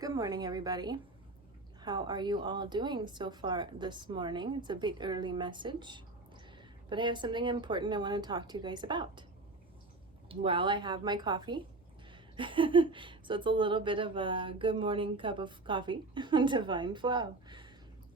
Good morning, everybody. How are you all doing so far this morning? It's a bit early message, but I have something important I want to talk to you guys about. Well, I have my coffee. So it's a little bit of a good morning cup of coffee, divine flow.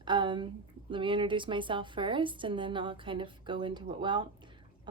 Let me introduce myself first, and then I'll kind of go into I'll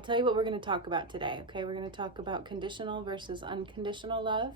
tell you what we're going to talk about today, okay? We're going to talk about conditional versus unconditional love,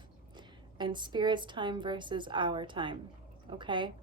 and spirit's time versus our time, okay?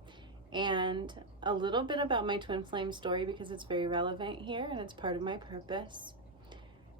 And a little bit about my twin flame story because it's very relevant here and it's part of my purpose.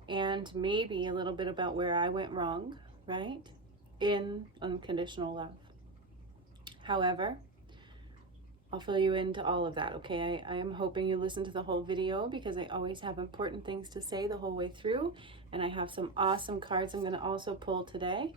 And maybe a little bit about where I went wrong, right? In unconditional love. However, I'll fill you into all of that, okay? I am hoping you listen to the whole video because I always have important things to say the whole way through. And I have some awesome cards I'm going to also pull today.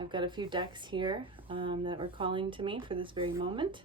I've got a few decks here that were calling to me for this very moment,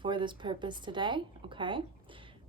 for this purpose today, okay?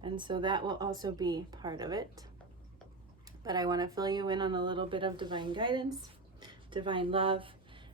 And so that will also be part of it. But I want to fill you in on a little bit of divine guidance, divine love,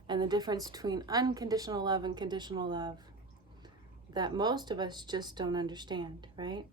and the difference between unconditional love and conditional love that most of us just don't understand, right?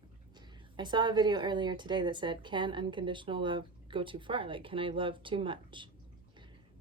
I saw a video earlier today that said, can unconditional love go too far? Like, can I love too much?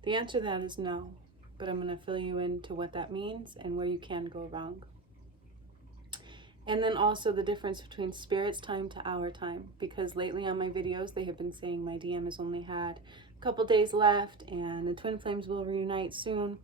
The answer to that is no, but I'm going to fill you into what that means and where you can go wrong. And then also the difference between spirit's time to our time, because lately on my videos they have been saying my DM has only had a couple days left and the twin flames will reunite soon,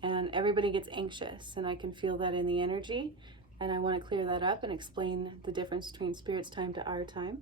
and everybody gets anxious, and I can feel that in the energy, and I want to clear that up and explain the difference between spirit's time to our time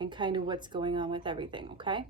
and kind of what's going on with everything, okay?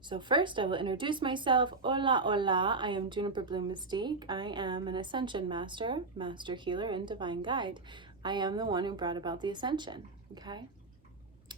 So first I will introduce myself. Hola, hola, I am Juniper Bloom Mystique. I am an Ascension Master, Master Healer, and Divine Guide. I am the one who brought about the Ascension, okay?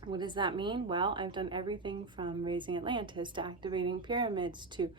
What does that mean? Well, I've done everything from raising Atlantis to activating pyramids to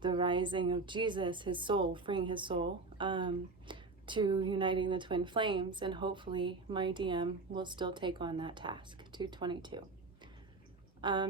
the rising of Jesus, his soul, freeing his soul, to uniting the twin flames, and hopefully my DM will still take on that task, 222.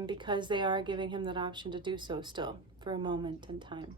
Because they are giving him that option to do so still for a moment in time.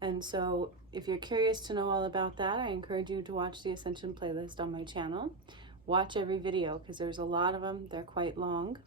And so if you're curious to know all about that, I encourage you to watch the Ascension playlist on my channel. Watch every video because there's a lot of them. They're quite long.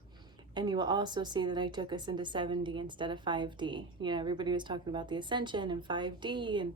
And you will also see that I took us into 7D instead of 5D. You know, everybody was talking about the Ascension and 5D, and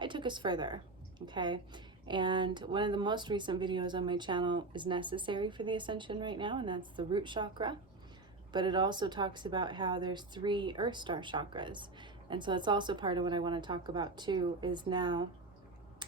I took us further, okay? And one of the most recent videos on my channel is necessary for the Ascension right now, and that's the root chakra. But it also talks about how there's 3 Earth Star chakras. And so it's also part of what I want to talk about too, is now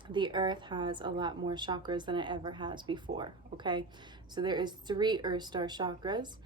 the Earth has a lot more chakras than it ever has before, okay? So there is 3 Earth Star chakras,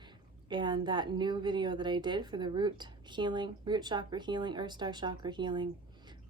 and that new video that I did for the root healing, root chakra healing, Earth Star chakra healing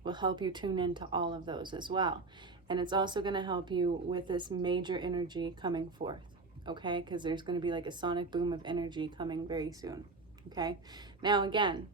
will help you tune into all of those as well. And it's also going to help you with this major energy coming forth, okay? Because there's going to be like a sonic boom of energy coming very soon, okay? Now again,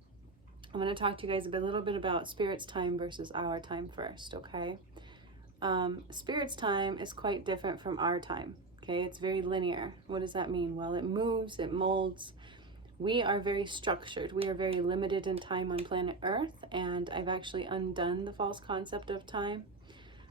I'm going to talk to you guys a little bit about spirit's time versus our time first, okay? Spirit's time is quite different from our time, okay? It's very linear. What does that mean? Well, it moves, it molds. We are very structured. We are very limited in time on planet Earth, and I've actually undone the false concept of time.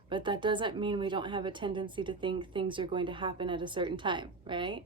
But that doesn't mean we don't have a tendency to think things are going to happen at a certain time, right?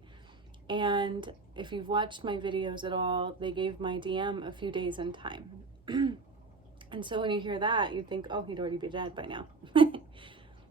And if you've watched my videos at all, they gave my DM a few days in time. And so when you hear that, you think, oh, he'd already be dead by now.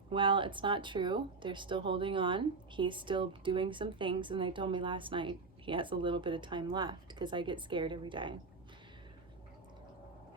Well, it's not true. They're still holding on. He's still doing some things, and they told me last night he has a little bit of time left because I get scared every day.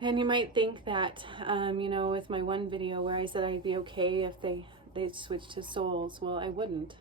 And you might think that, you know, with my one video where I said I'd be okay if they switched to souls. Well, I wouldn't.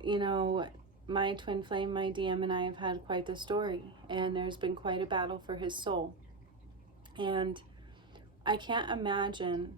You know, my twin flame, my DM, and I have had quite the story, and there's been quite a battle for his soul. And I can't imagine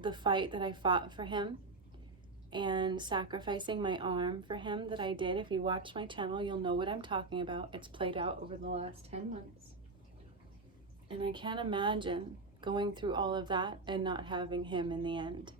the fight that I fought for him and sacrificing my arm for him that I did. If you watch my channel, you'll know what I'm talking about. It's played out over the last 10 months. And I can't imagine going through all of that and not having him in the end.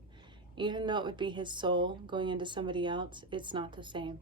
Even though it would be his soul going into somebody else, it's not the same.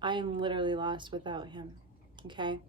I am literally lost without him, okay?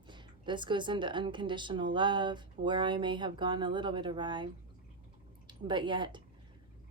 This goes into unconditional love, where I may have gone a little bit awry. but yet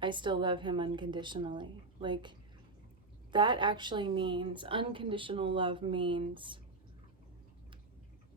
I still love him unconditionally. Like, that actually means, unconditional love means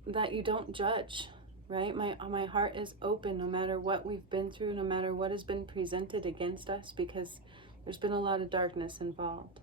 that you don't judge, right? My heart is open no matter what we've been through, no matter what has been presented against us, because there's been a lot of darkness involved.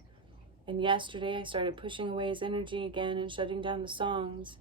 And yesterday I started pushing away his energy again and shutting down the songs.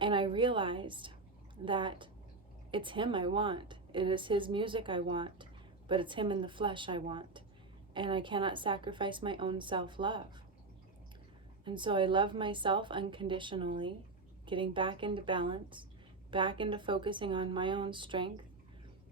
And I realized that it's him I want. It is his music I want, but it's him in the flesh I want. And I cannot sacrifice my own self-love. And so I love myself unconditionally, getting back into balance, back into focusing on my own strength,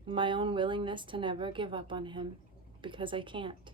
my own willingness to never give up on him, because I can't.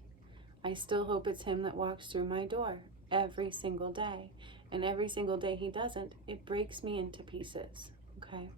I still hope it's him that walks through my door every single day. And every single day he doesn't, it breaks me into pieces, okay?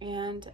And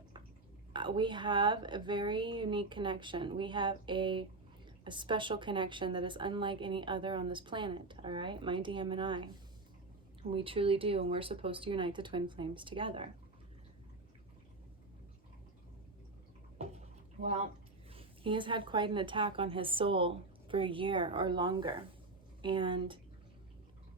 we have a very unique connection. We have a special connection that is unlike any other on this planet, all right? My DM and I. We truly do, and we're supposed to unite the twin flames together. Well, he has had quite an attack on his soul for a year or longer, and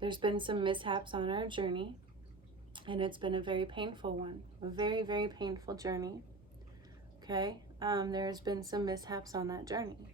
there's been some mishaps on our journey, and it's been a very painful one, a very, very painful journey, okay? There's been some mishaps on that journey,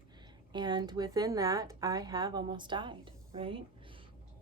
and within that, I have almost died, right?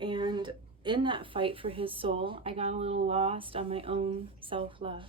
And in that fight for his soul, I got a little lost on my own self-love,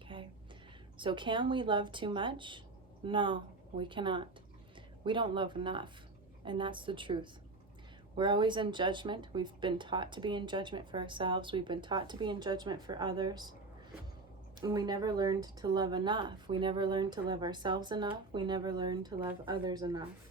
okay? So can we love too much? No, we cannot. We don't love enough, and that's the truth. We're always in judgment. We've been taught to be in judgment for ourselves. We've been taught to be in judgment for others. And we never learned to love enough. We never learned to love ourselves enough. We never learned to love others enough.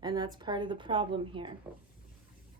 And that's part of the problem here.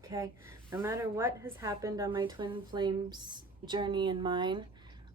Okay? No matter what has happened on my twin flames journey and mine,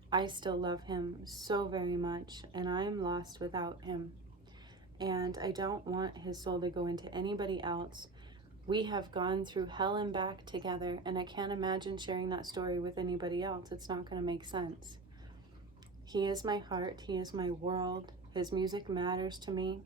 I still love him so very much, and I am lost without him. And I don't want his soul to go into anybody else. We have gone through hell and back together, and I can't imagine sharing that story with anybody else. It's not going to make sense. He is my heart. He is my world. His music matters to me.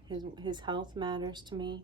His health matters to me.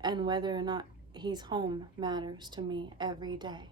And whether or not he's home matters to me every day.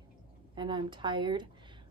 And I'm tired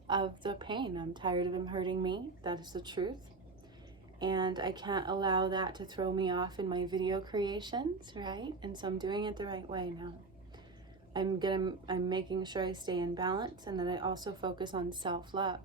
of the pain. I'm tired of him hurting me. That is the truth. And I can't allow that to throw me off in my video creations, right? And so I'm doing it the right way now. I'm making sure I stay in balance, and that I also focus on self-love.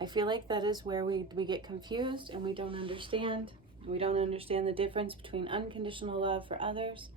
I feel like that is where we get confused, and we don't understand. We don't understand the difference between unconditional love for others,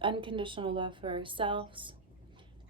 unconditional love for ourselves,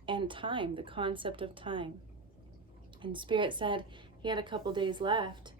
and time, the concept of time. And Spirit said he had a couple days left.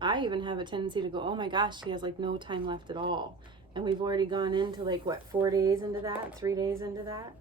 I even have a tendency to go, oh my gosh, he has like no time left at all. And we've already gone into like, what, 4 days into that, 3 days into that?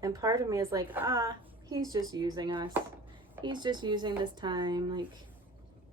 And part of me is like, he's just using us. He's just using this time, like,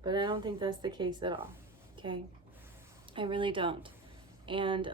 but I don't think that's the case at all, okay? I really don't. And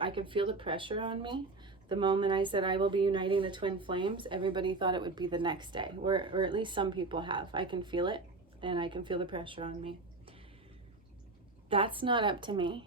I could feel the pressure on me. The moment I said I will be uniting the twin flames, everybody thought it would be the next day, or at least some people have. I can feel it, and I can feel the pressure on me. That's not up to me,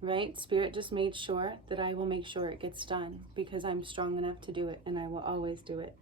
right? Spirit just made sure that I will make sure it gets done, because I'm strong enough to do it, and I will always do it.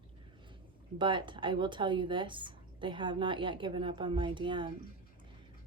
But I will tell you this, they have not yet given up on my DM.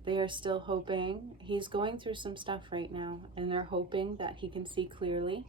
They are still hoping. He's going through some stuff right now, and they're hoping that he can see clearly,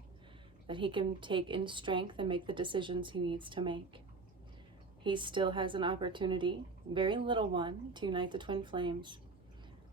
that he can take in strength and make the decisions he needs to make. He still has an opportunity, very little one, to unite the twin flames,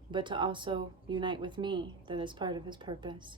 but to also unite with me. That is part of his purpose.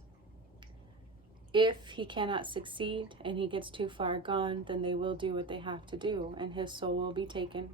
If he cannot succeed and he gets too far gone, then they will do what they have to do, and his soul will be taken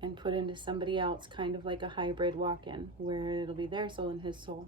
and put into somebody else, kind of like a hybrid walk-in, where it'll be their soul and his soul.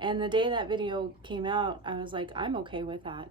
And the day that video came out, I was like, I'm okay with that,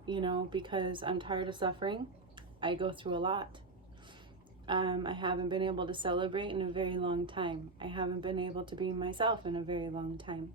because I'm tired of suffering. I go through a lot. I haven't been able to celebrate in a very long time. I haven't been able to be myself in a very long time,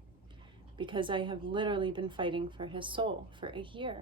because I have literally been fighting for his soul for a year.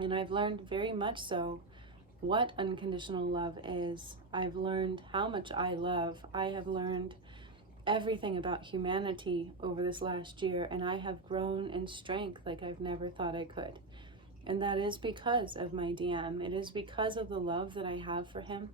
And I've learned very much so what unconditional love is. I've learned how much I love. I have learned everything about humanity over this last year, and I have grown in strength like I've never thought I could. And that is because of my DM. It is because of the love that I have for him.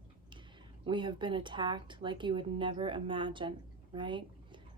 We have been attacked like you would never imagine, right?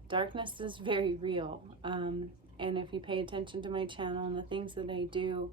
Darkness is very real. And if you pay attention to my channel and the things that I do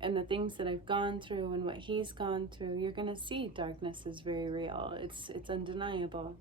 and the things that I've gone through and what he's gone through, you're going to see darkness is very real. It's undeniable.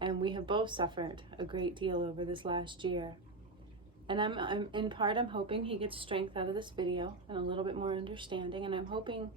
And we have both suffered a great deal over this last year. And I'm in part, I'm hoping he gets strength out of this video and a little bit more understanding. And I'm hoping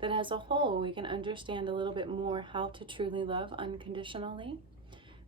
that as a whole, we can understand a little bit more how to truly love unconditionally.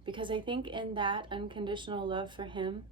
Because I think in that unconditional love for him,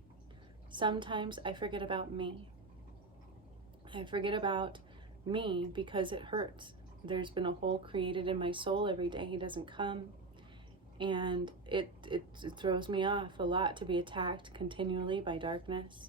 sometimes I forget about me. I forget about me because it hurts. There's been a hole created in my soul every day he doesn't come. And it throws me off a lot to be attacked continually by darkness.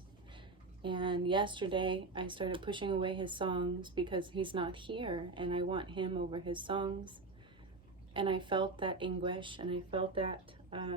And yesterday I started pushing away his songs because he's not here and I want him over his songs. And I felt that anguish and I felt that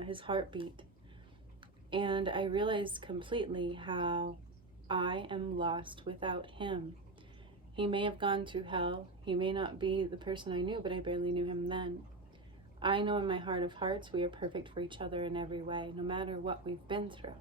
his heartbeat. And I realized completely how I am lost without him. He may have gone through hell. He may not be the person I knew, but I barely knew him then. I know in my heart of hearts we are perfect for each other in every way, no matter what we've been through.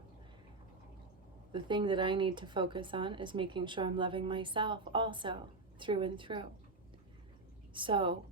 The thing that I need to focus on is making sure I'm loving myself also, through and through. So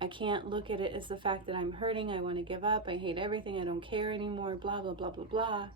I can't look at it as the fact that I'm hurting, I want to give up, I hate everything, I don't care anymore, blah, blah, blah, blah, blah.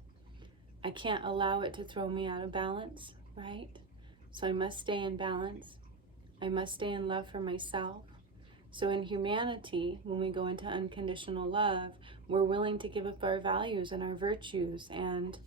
I can't allow it to throw me out of balance, right? So I must stay in balance. I must stay in love for myself. So in humanity, when we go into unconditional love, we're willing to give up our values and our virtues and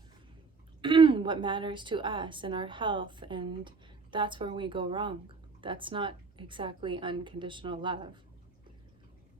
what matters to us and our health, and that's where we go wrong. That's not exactly unconditional love.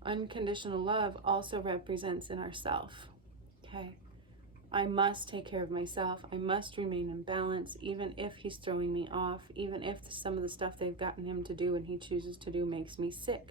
Unconditional love also represents in ourself, okay? I must take care of myself. I must remain in balance, even if he's throwing me off, even if some of the stuff they've gotten him to do and he chooses to do makes me sick.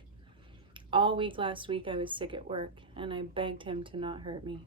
All week last week I was sick at work and I begged him to not hurt me.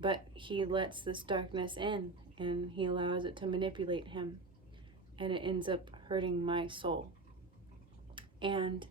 But he lets this darkness in and he allows it to manipulate him, and it ends up hurting my soul. And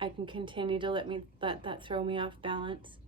I can continue to let that throw me off balance.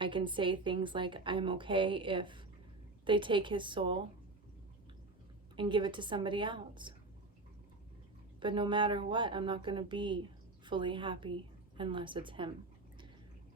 I can say things like, I'm okay if they take his soul and give it to somebody else. But no matter what, I'm not going to be fully happy unless it's him.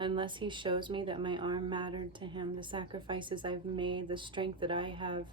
Unless he shows me that my arm mattered to him, the sacrifices I've made, the strength that I have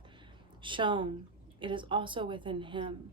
shown, it is also within him.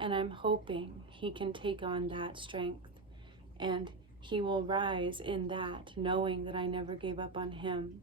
And I'm hoping he can take on that strength and he will rise in that, knowing that I never gave up on him.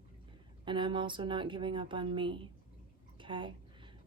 And I'm also not giving up on me, okay?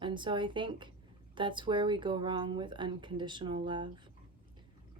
And so I think that's where we go wrong with unconditional love,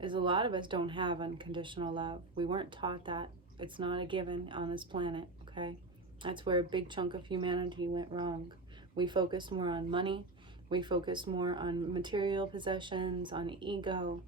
is a lot of us don't have unconditional love. We weren't taught that. It's not a given on this planet, okay? That's where a big chunk of humanity went wrong. We focused more on money. We focused more on material possessions, on ego,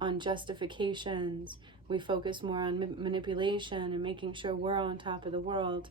on justifications. We focus more on manipulation and making sure we're on top of the world.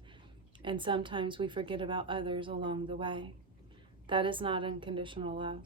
And sometimes we forget about others along the way. That is not unconditional love.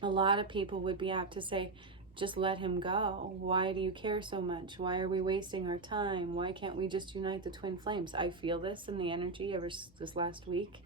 A lot of people would be apt to say, just let him go. Why do you care so much? Why are we wasting our time? Why can't we just unite the twin flames? I feel this in the energy ever this last week.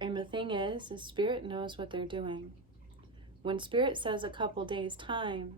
And the thing is Spirit knows what they're doing. When Spirit says a couple days time,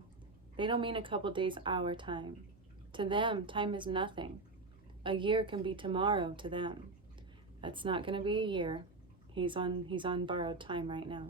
they don't mean a couple days our time. To them, time is nothing. A year can be tomorrow to them. That's not going to be a year. He's on borrowed time right now.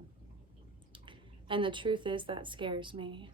And the truth is that scares me.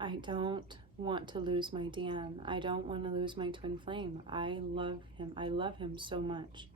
I don't want to lose my DM. I don't want to lose my twin flame. I love him. I love him so much.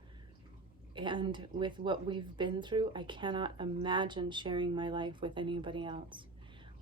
And with what we've been through, I cannot imagine sharing my life with anybody else.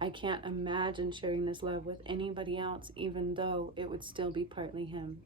I can't imagine sharing this love with anybody else, even though it would still be partly him.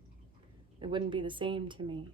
It wouldn't be the same to me.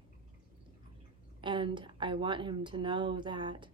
And I want him to know that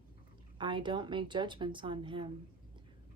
I don't make judgments on him.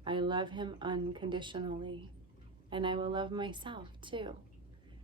I love him unconditionally. And I will love myself too.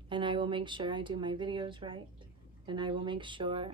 And I will make sure I do my videos right. and I will make sure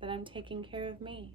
that I'm taking care of me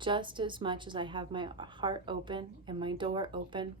just as much as I have my heart open and my door open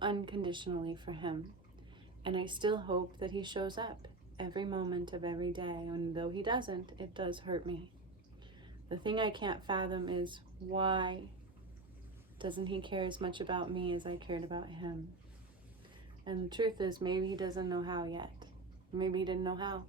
unconditionally for him. And I still hope that he shows up every moment of every day. And though he doesn't, it does hurt me. The thing I can't fathom is, why doesn't he care as much about me as I cared about him? And the truth is, maybe he doesn't know how yet. Maybe he didn't know how.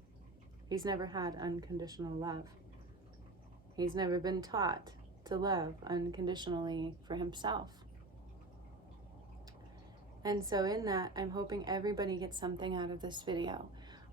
He's never had unconditional love. He's never been taught to love unconditionally for himself. And so in that, I'm hoping everybody gets something out of this video.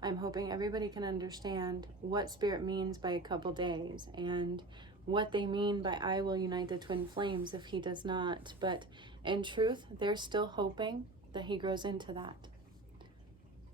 I'm hoping everybody can understand what Spirit means by a couple days and what they mean by I will unite the twin flames if he does not. But in truth, they're still hoping that he grows into that.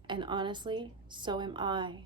And honestly, so am I.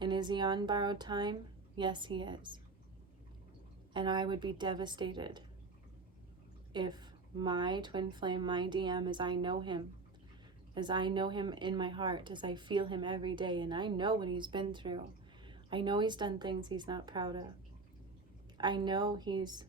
And is he on borrowed time? Yes, he is. And I would be devastated if my twin flame, my DM, as I know him in my heart, as I feel him every day, and I know what he's been through. I know he's done things he's not proud of. I know he's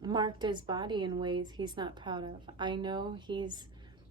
marked his body in ways he's not proud of. I know he's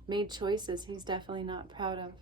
made choices he's definitely not proud of.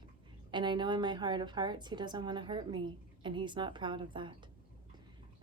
And I know in my heart of hearts, he doesn't want to hurt me, and he's not proud of that.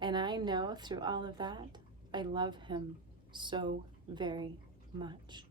And I know through all of that, I love him so very much.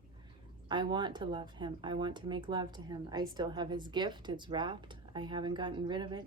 I want to love him. I want to make love to him. I still have his gift. It's wrapped. I haven't gotten rid of it.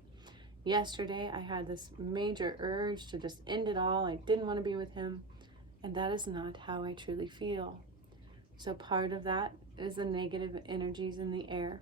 Yesterday, I had this major urge to just end it all. I didn't want to be with him. And that is not how I truly feel. So part of that is the negative energies in the air.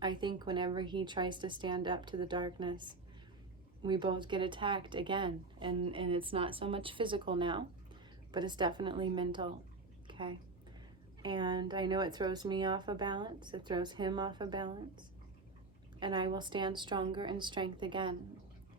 I think whenever he tries to stand up to the darkness, we both get attacked again. And it's not so much physical now, but it's definitely mental. Okay? And I know it throws me off of balance. It throws him off of balance. And I will stand stronger in strength again.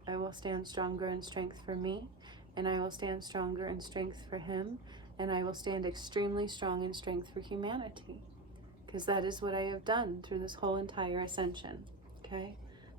I will stand stronger in strength for me. And I will stand stronger in strength for him. And I will stand extremely strong in strength for humanity. Because that is what I have done through this whole entire ascension. Okay?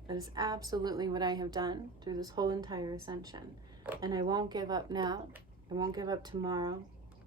That is absolutely what I have done through this whole entire ascension. And I won't give up now. I won't give up tomorrow.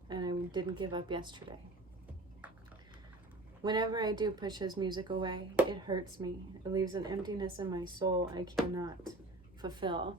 And I didn't give up yesterday. Whenever I do push his music away, it hurts me. It leaves an emptiness in my soul I cannot fulfill.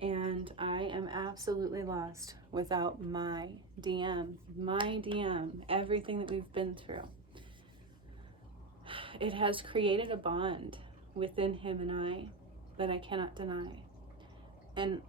And I am absolutely lost without my DM. My DM, everything that we've been through. It has created a bond within him and I that I cannot deny. And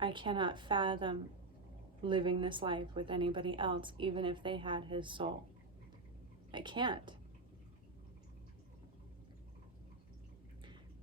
I cannot fathom living this life with anybody else, even if they had his soul. I can't.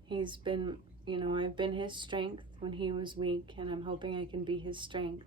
He's been, I've been his strength when he was weak, and I'm hoping I can be his strength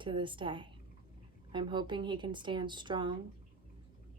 to this day. I'm hoping he can stand strong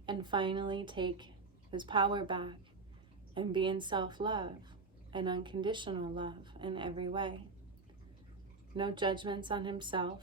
and finally take his power back and be in self-love and unconditional love in every way. No judgments on himself,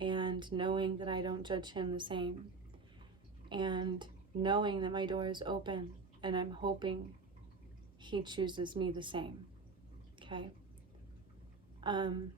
and knowing that I don't judge him the same, and knowing that my door is open, and I'm hoping he chooses me the same. Okay? And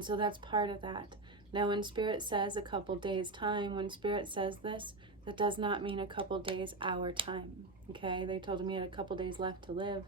so that's part of that. Now, when Spirit says a couple days time, when Spirit says this, that does not mean a couple days our time. Okay? They told him he had a couple days left to live.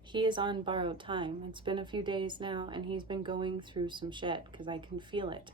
He is on borrowed time. It's been a few days now, and he's been going through some shit, because I can feel it.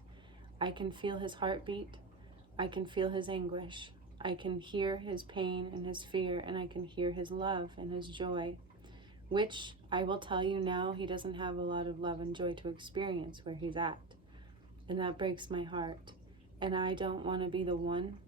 I can feel his heartbeat. I can feel his anguish. I can hear his pain and his fear, and I can hear his love and his joy, which I will tell you now, he doesn't have a lot of love and joy to experience where he's at. And that breaks my heart. And I don't want to be the one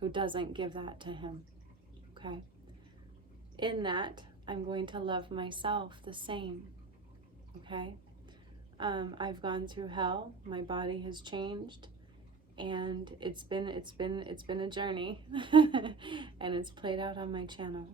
who doesn't give that to him. Okay? In that, I'm going to love myself the same. Okay? I've gone through hell. My body has changed, and it's been a journey, and it's played out on my channel.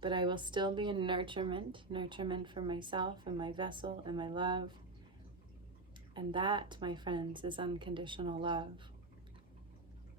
But I will still be in nurturement for myself and my vessel and my love. And that, my friends, is unconditional love.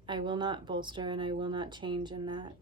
I will not bolster and I will not change in that.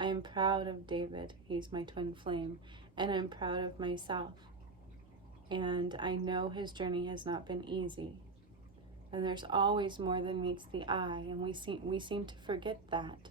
I am proud of David. He's my twin flame. And I'm proud of myself. And I know his journey has not been easy. And there's always more than meets the eye. And we seem to forget that.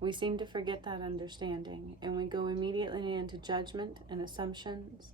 We seem to forget that understanding. And we go immediately into judgment and assumptions.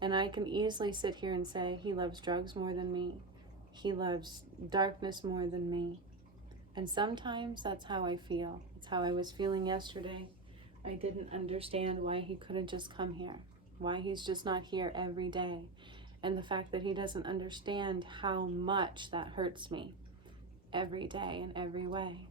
And I can easily sit here and say, he loves drugs more than me. He loves darkness more than me. And sometimes that's how I feel. It's how I was feeling yesterday. I didn't understand why he couldn't just come here. Why he's just not here every day. And the fact that he doesn't understand how much that hurts me every day in every way.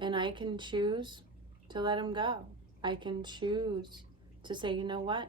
And I can choose to let him go. I can choose to say, you know what?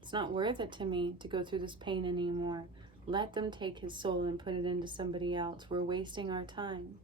It's not worth it to me to go through this pain anymore. Let them take his soul and put it into somebody else. We're wasting our time.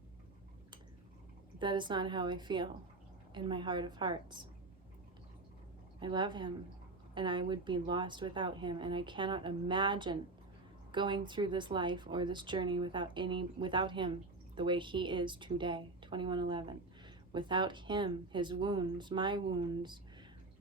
That is not how I feel in my heart of hearts. I love him, and I would be lost without him, and I cannot imagine going through this life or this journey without him the way he is today, 2111. Without him, his wounds, my wounds,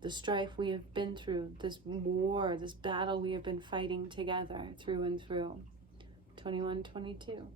the strife we have been through, this war, this battle we have been fighting together through and through. 2122.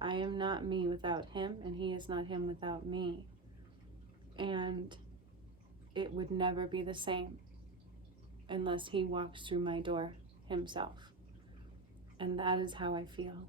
I am not me without him, and he is not him without me. And it would never be the same unless he walks through my door himself. And that is how I feel.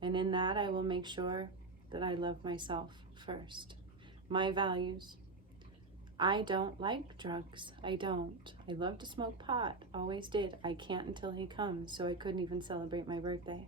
And in that, I will make sure that I love myself first. My values. I don't like drugs. I don't. I love to smoke pot. Always did. I can't until he comes, so I couldn't even celebrate my birthday.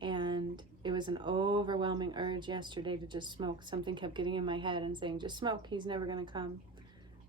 And it was an overwhelming urge yesterday to just smoke. Something kept getting in my head and saying, just smoke. He's never going to come.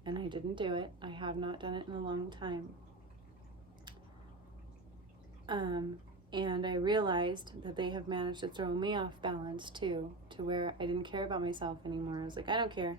And I didn't do it. I have not done it in a long time. And I realized that they have managed to throw me off balance too, to where I didn't care about myself anymore. I was like, I don't care.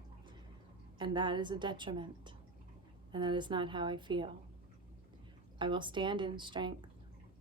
And that is a detriment. And that is not how I feel. I will stand in strength.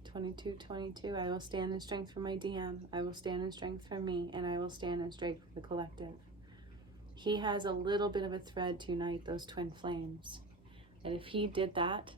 2222. I will stand in strength for my DM. I will stand in strength for me. And I will stand in strength for the collective. He has a little bit of a thread to unite those twin flames. And if he did that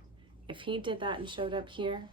and showed up here,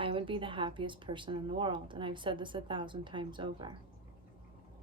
I would be the happiest person in the world. And I've said this 1,000 times over.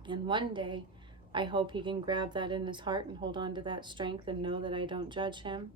And one day, I hope he can grab that in his heart and hold on to that strength and know that I don't judge him.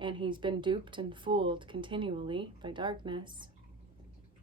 And he's been duped and fooled continually by darkness.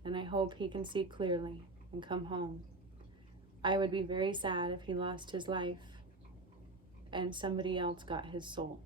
And I hope he can see clearly and come home. I would be very sad if he lost his life and somebody else got his soul.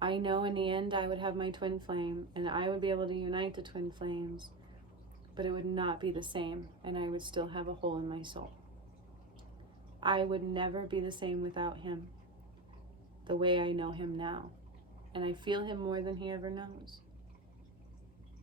I know in the end I would have my twin flame and I would be able to unite the twin flames, but it would not be the same and I would still have a hole in my soul. I would never be the same without him, the way I know him now. And I feel him more than he ever knows.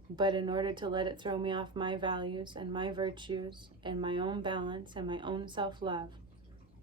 But in order to let it throw me off my values and my virtues and my own balance and my own self-love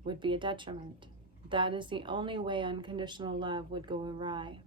would be a detriment. That is the only way unconditional love would go awry.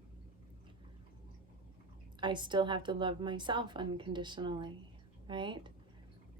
I still have to love myself unconditionally, right?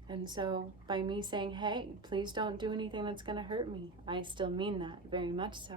And so by me saying, hey, please don't do anything that's going to hurt me, I still mean that very much so.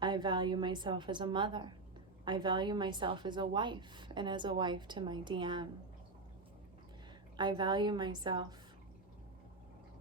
I value myself as a mother. I value myself as a wife and as a wife to my DM. I value myself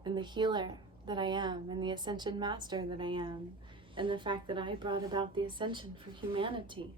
and the healer that I am and the ascension master that I am and the fact that I brought about the ascension for humanity.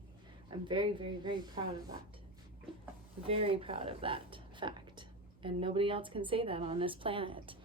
I'm very, very, very proud of that. Very proud of that fact. And nobody else can say that on this planet.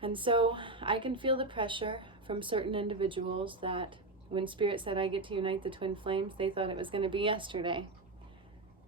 And so I can feel the pressure from certain individuals that when Spirit said I get to unite the twin flames, they thought it was going to be yesterday.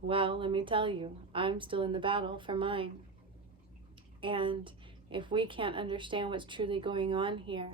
Well, let me tell you, I'm still in the battle for mine. And if we can't understand what's truly going on here,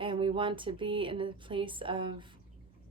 and we want to be in a place of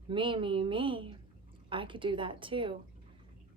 me, me, me, I could do that too.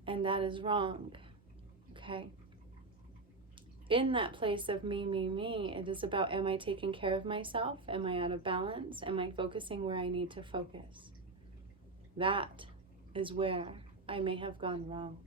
And that is wrong. Okay? In that place of me, me, me, it is about, am I taking care of myself? Am I out of balance? Am I focusing where I need to focus? That is where I may have gone wrong.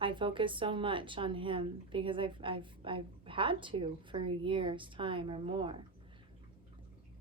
I focus so much on him because I've had to for a year's time or more.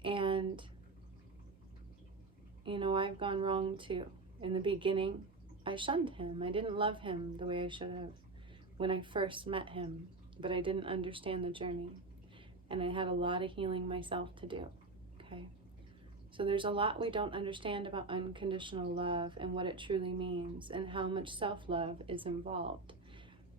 And, you know, I've gone wrong too. In the beginning, I shunned him. I didn't love him the way I should have when I first met him, but I didn't understand the journey. And I had a lot of healing myself to do, okay? So there's a lot we don't understand about unconditional love and what it truly means and how much self-love is involved.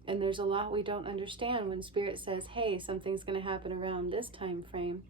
And there's a lot we don't understand when Spirit says, hey, something's going to happen around this time frame.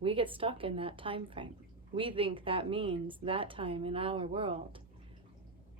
We get stuck in that time frame. We think that means that time in our world.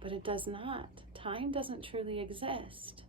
But it does not. Time doesn't truly exist.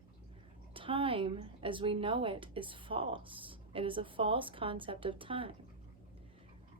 Time, as we know it, is false. It is a false concept of time.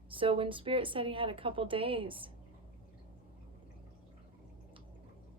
So when Spirit said he had a couple days,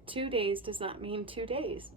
2 days does not mean 2 days.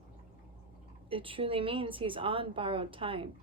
It truly means he's on borrowed time.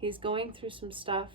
He's going through some stuff.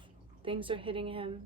Things are hitting him.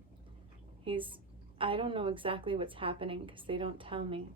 I don't know exactly what's happening because they don't tell me.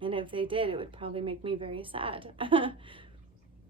And if they did, it would probably make me very sad.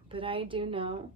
But I do know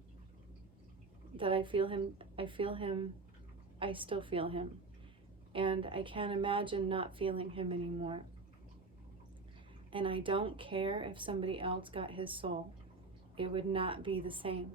that I feel him. I still feel him. And I can't imagine not feeling him anymore. And I don't care if somebody else got his soul. It would not be the same.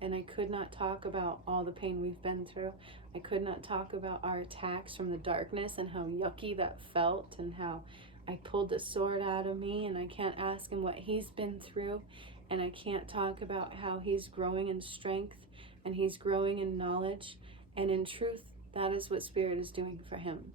And I could not talk about all the pain we've been through. I could not talk about our attacks from the darkness and how yucky that felt and how I pulled the sword out of me, and I can't ask him what he's been through. And I can't talk about how he's growing in strength and he's growing in knowledge. And in truth, that is what Spirit is doing for him.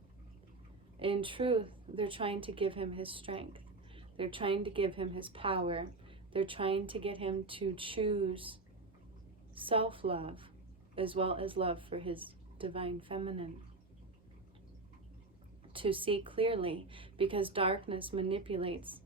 In truth, they're trying to give him his strength. They're trying to give him his power. They're trying to get him to choose self-love as well as love for his divine feminine. To see clearly, because darkness manipulates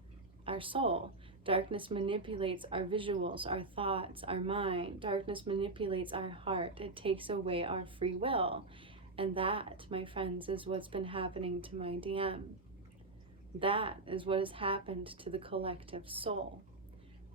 our soul. Darkness manipulates our visuals, our thoughts, our mind. Darkness manipulates our heart. It takes away our free will. And that, my friends, is what's been happening to my DM. That is what has happened to the collective soul.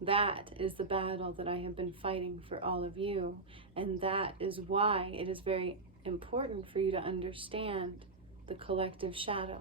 That is the battle that I have been fighting for all of you. And that is why it is very important for you to understand the collective shadow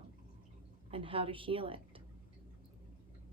and how to heal it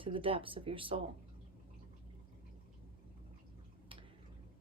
to the depths of your soul.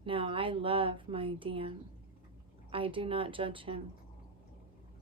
Now, I love my DM. I do not judge him.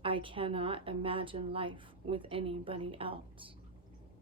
I cannot imagine life with anybody else.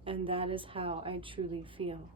And that is how I truly feel.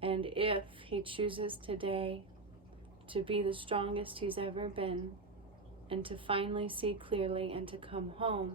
And if he chooses today to be the strongest he's ever been and to finally see clearly and to come home,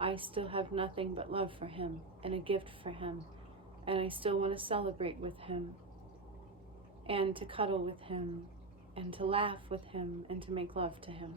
I still have nothing but love for him and a gift for him. And I still want to celebrate with him and to cuddle with him and to laugh with him and to make love to him.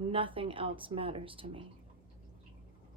Nothing else matters to me.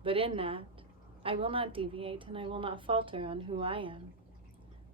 But in that, I will not deviate and I will not falter on who I am.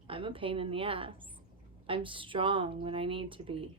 I'm a pain in the ass. I'm strong when I need to be.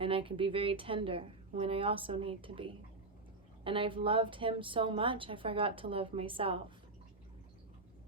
And I can be very tender when I also need to be. And I've loved him so much, I forgot to love myself.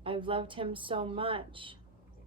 I've loved him so much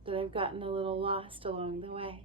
that I've gotten a little lost along the way.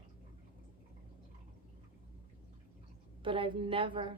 But I've never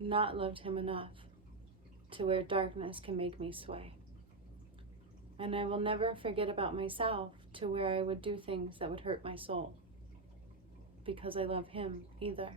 not loved him enough to where darkness can make me sway. And I will never forget about myself to where I would do things that would hurt my soul because I love him either.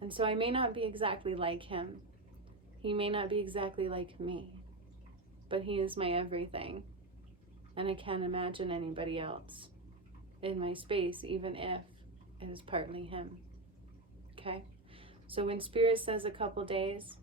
And so I may not be exactly like him. He may not be exactly like me, but he is my everything. And I can't imagine anybody else in my space, even if it is partly him. Okay? So when Spirit says a couple days,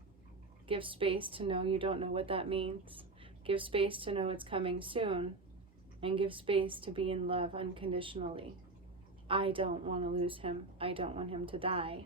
give space to know you don't know what that means. Give space to know it's coming soon. And give space to be in love unconditionally. I don't want to lose him. I don't want him to die.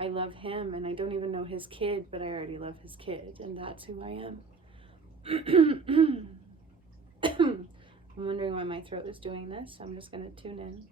I love him, and I don't even know his kid, but I already love his kid, and that's who I am. I'm wondering why my throat is doing this. I'm just going to tune in.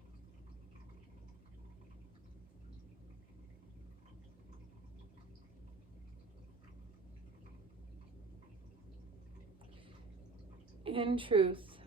In truth,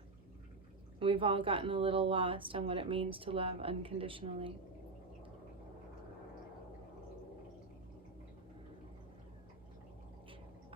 We've all gotten a little lost on what it means to love unconditionally.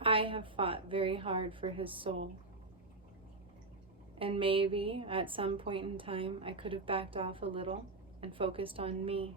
I have fought very hard for his soul. And maybe at some point in time, I could have backed off a little and focused on me.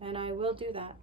And I will do that.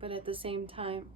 But at the same time,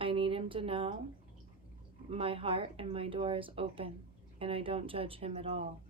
I need him to know my heart and my door is open, and I don't judge him at all.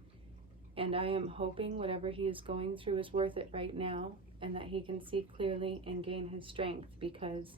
And I am hoping whatever he is going through is worth it right now, and that he can see clearly and gain his strength, because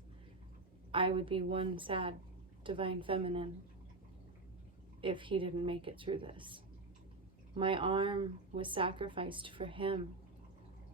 I would be one sad divine feminine if he didn't make it through this. My arm was sacrificed for him,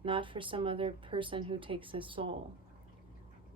not for some other person who takes his soul.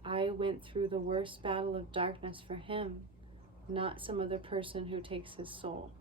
I went through the worst battle of darkness for him, not some other person who takes his soul.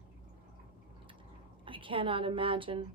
I cannot imagine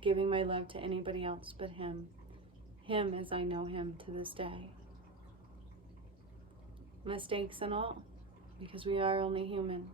giving my love to anybody else but him as I know him to this day. Mistakes and all, because we are only human.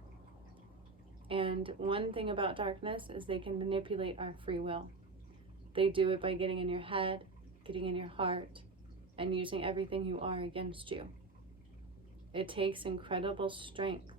And one thing about darkness is they can manipulate our free will. They do it by getting in your head, getting in your heart, and using everything you are against you. It takes incredible strength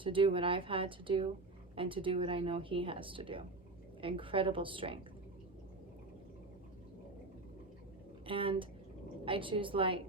to do what I've had to do and to do what I know he has to do. Incredible strength. And I choose light.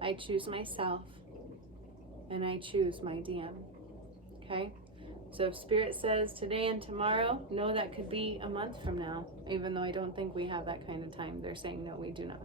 I choose myself, and I choose my DM. Okay? So if Spirit says today and tomorrow, no, that could be a month from now, even though I don't think we have that kind of time. They're saying, no, we do not.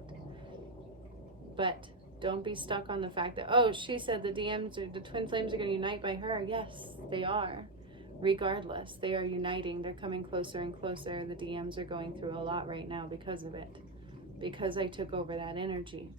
But don't be stuck on the fact that, oh, she said the DMs or the twin flames are going to unite by her. Yes, they are. Regardless, they are uniting. They're coming closer and closer. The DMs are going through a lot right now because of it, because I took over that energy.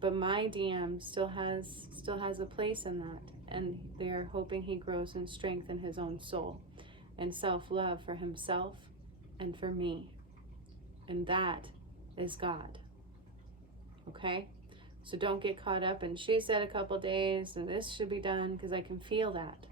But my DM still has a place in that, and they're hoping he grows in strength in his own soul and self-love for himself and for me. And that is God. Okay? So don't get caught up in, she said a couple days and this should be done, because I can feel that.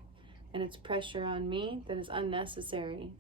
And it's pressure on me that is unnecessary.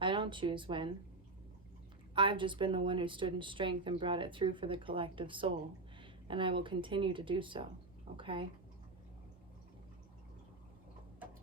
I don't choose when. I've just been the one who stood in strength and brought it through for the collective soul. And I will continue to do so, okay?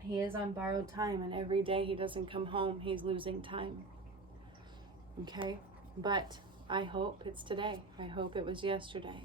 He is on borrowed time, and every day he doesn't come home, he's losing time, okay? But I hope it's today. I hope it was yesterday.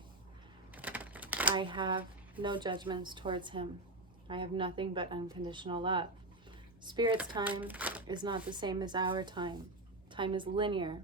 I have no judgments towards him. I have nothing but unconditional love. Spirit's time is not the same as our time. Time is linear.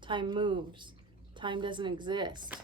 Time moves. Time doesn't exist.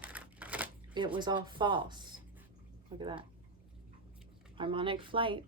It was all false. Look at that. Harmonic flight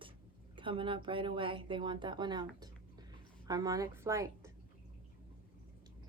coming up right away. They want that one out. Harmonic flight.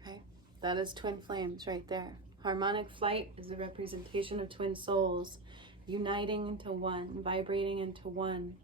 Okay, that is twin flames right there. Harmonic flight is a representation of twin souls uniting into one, vibrating into one,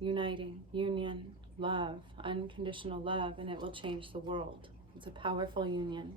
uniting, union, love, unconditional love, and it will change the world. It's a powerful union.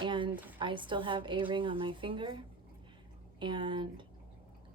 And I still have a ring on my finger, and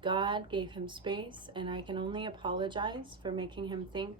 God gave him space, and I can only apologize for making him think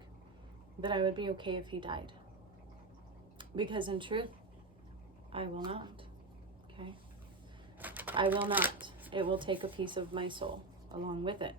that I would be okay if he died. Because in truth, I will not. Okay? I will not. It will take a piece of my soul along with it.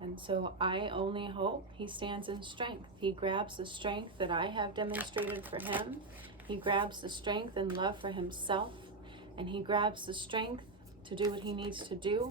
And so I only hope he stands in strength. He grabs the strength that I have demonstrated for him. He grabs the strength and love for himself. And he grabs the strength to do what he needs to do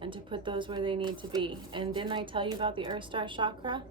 and to put those where they need to be. And didn't I tell you about the Earth Star Chakra?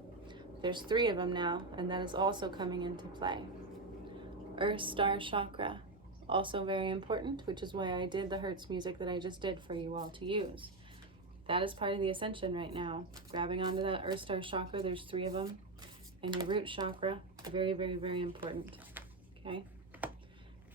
There's 3 of them now, and that is also coming into play. Earth Star Chakra, also very important, which is why I did the Hertz music that I just did for you all to use. That is part of the ascension right now. Grabbing onto that Earth Star Chakra, there's 3 of them. And your root chakra, very, very, very important. Okay?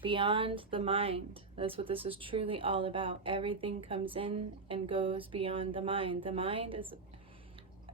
Beyond the mind. That's what this is truly all about. Everything comes in and goes beyond the mind. The mind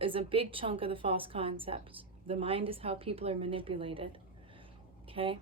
is a big chunk of the false concept. The mind is how people are manipulated. Okay?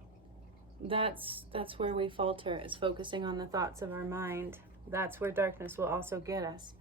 That's where we falter, is focusing on the thoughts of our mind. That's where darkness will also get us.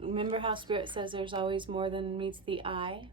Remember how Spirit says there's always more than meets the eye?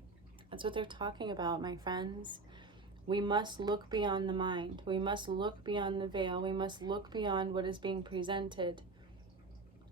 That's what they're talking about, my friends. We must look beyond the mind. We must look beyond the veil. We must look beyond what is being presented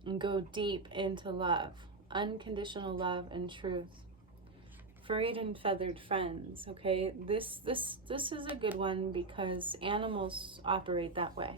and go deep into love, unconditional love and truth. Furried and feathered friends, okay? This is a good one because animals operate that way.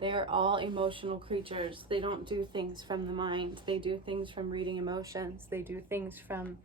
They are all emotional creatures. They don't do things from the mind. They do things from reading emotions. They do things from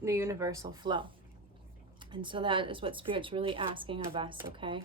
the universal flow. And so that is what Spirit's really asking of us, okay?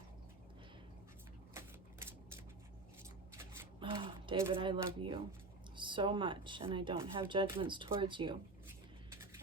Oh, David, I love you so much, and I don't have judgments towards you.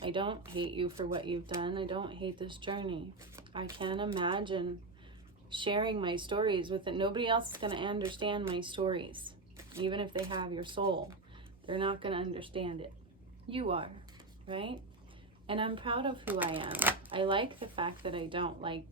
I don't hate you for what you've done. I don't hate this journey. I can't imagine sharing my stories with it. Nobody else is going to understand my stories. Even if they have your soul, they're not going to understand it. You are, right? And I'm proud of who I am. I like the fact that I don't like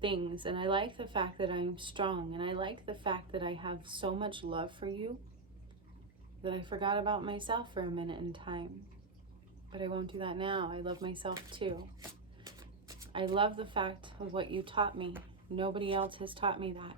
things, and I like the fact that I'm strong, and I like the fact that I have so much love for you that I forgot about myself for a minute in time. But I won't do that now. I love myself too. I love the fact of what you taught me. Nobody else has taught me that.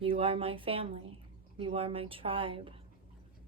You are my family. You are my tribe.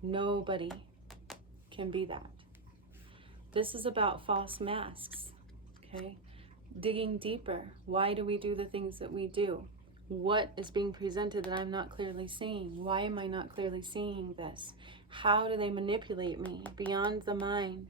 Nobody can be that. This is about false masks, okay? Digging deeper. Why do we do the things that we do? What is being presented that I'm not clearly seeing? Why am I not clearly seeing this? How do they manipulate me beyond the mind?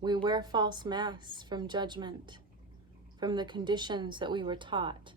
We wear false masks from judgment, from the conditions that we were taught.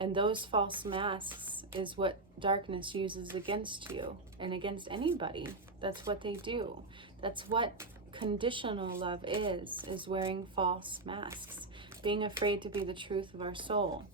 And those false masks is what darkness uses against you and against anybody. That's what they do. That's what conditional love is wearing false masks, being afraid to be the truth of our soul.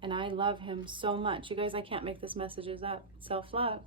And I love him so much. You guys, I can't make this messages up. Self-love.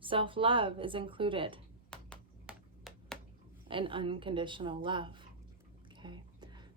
Self-love is included in unconditional love. Okay?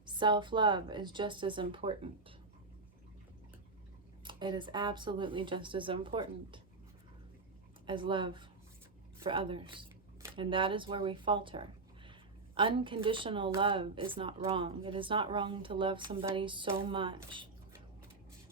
Self-love is just as important. It is absolutely just as important as love for others. And that is where we falter. Unconditional love is not wrong. It is not wrong to love somebody so much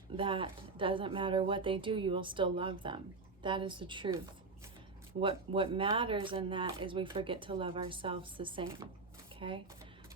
that doesn't matter what they do, you will still love them. That is the truth. What matters in that is we forget to love ourselves the same, okay?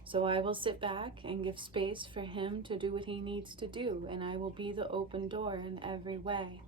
So I will sit back and give space for him to do what he needs to do, and I will be the open door in every way.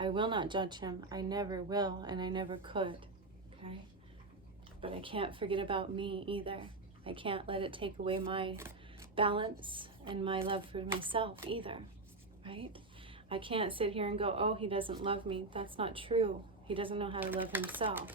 I will not judge him. I never will, and I never could, okay? But I can't forget about me either. I can't let it take away my balance and my love for myself either, right? I can't sit here and go, oh, he doesn't love me. That's not true. He doesn't know how to love himself.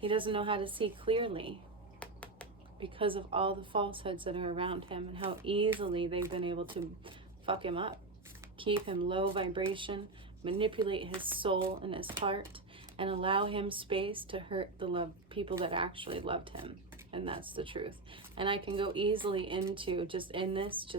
He doesn't know how to see clearly because of all the falsehoods that are around him and how easily they've been able to fuck him up, keep him low vibration, manipulate his soul and his heart, and allow him space to hurt the people that actually loved him. And that's the truth. And I can go easily into just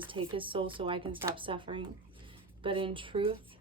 take his soul so I can stop suffering. But in truth,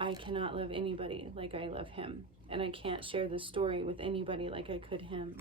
I cannot love anybody like I love him. And I can't share this story with anybody like I could him.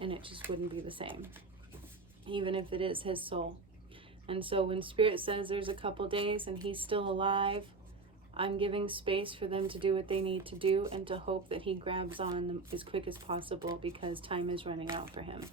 And it just wouldn't be the same, even if it is his soul. And so when Spirit says there's a couple days and he's still alive, I'm giving space for them to do what they need to do and to hope that he grabs on them as quick as possible, because time is running out for him.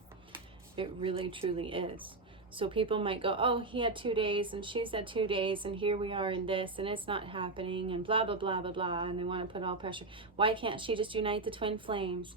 It really, truly is. So people might go, oh, he had 2 days and she's had 2 days and here we are in this and it's not happening and blah, blah, blah, blah, blah. And they want to put all pressure. Why can't she just unite the twin flames?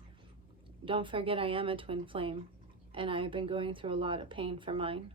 Don't forget I am a twin flame, and I have been going through a lot of pain for mine.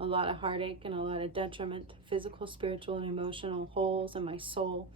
A lot of heartache and a lot of detriment, physical, spiritual, and emotional holes in my soul.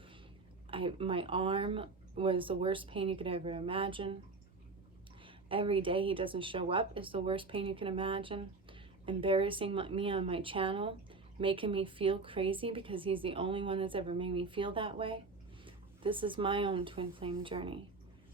My arm was the worst pain you could ever imagine. Every day he doesn't show up is the worst pain you can imagine. Embarrassing me on my channel, making me feel crazy because he's the only one that's ever made me feel that way. This is my own twin flame journey.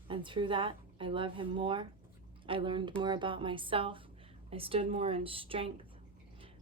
And through that, I love him more. I learned more about myself. I stood more in strength.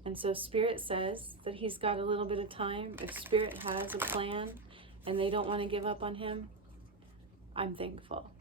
And so Spirit says that he's got a little bit of time. If Spirit has a plan and they don't want to give up on him, I'm thankful.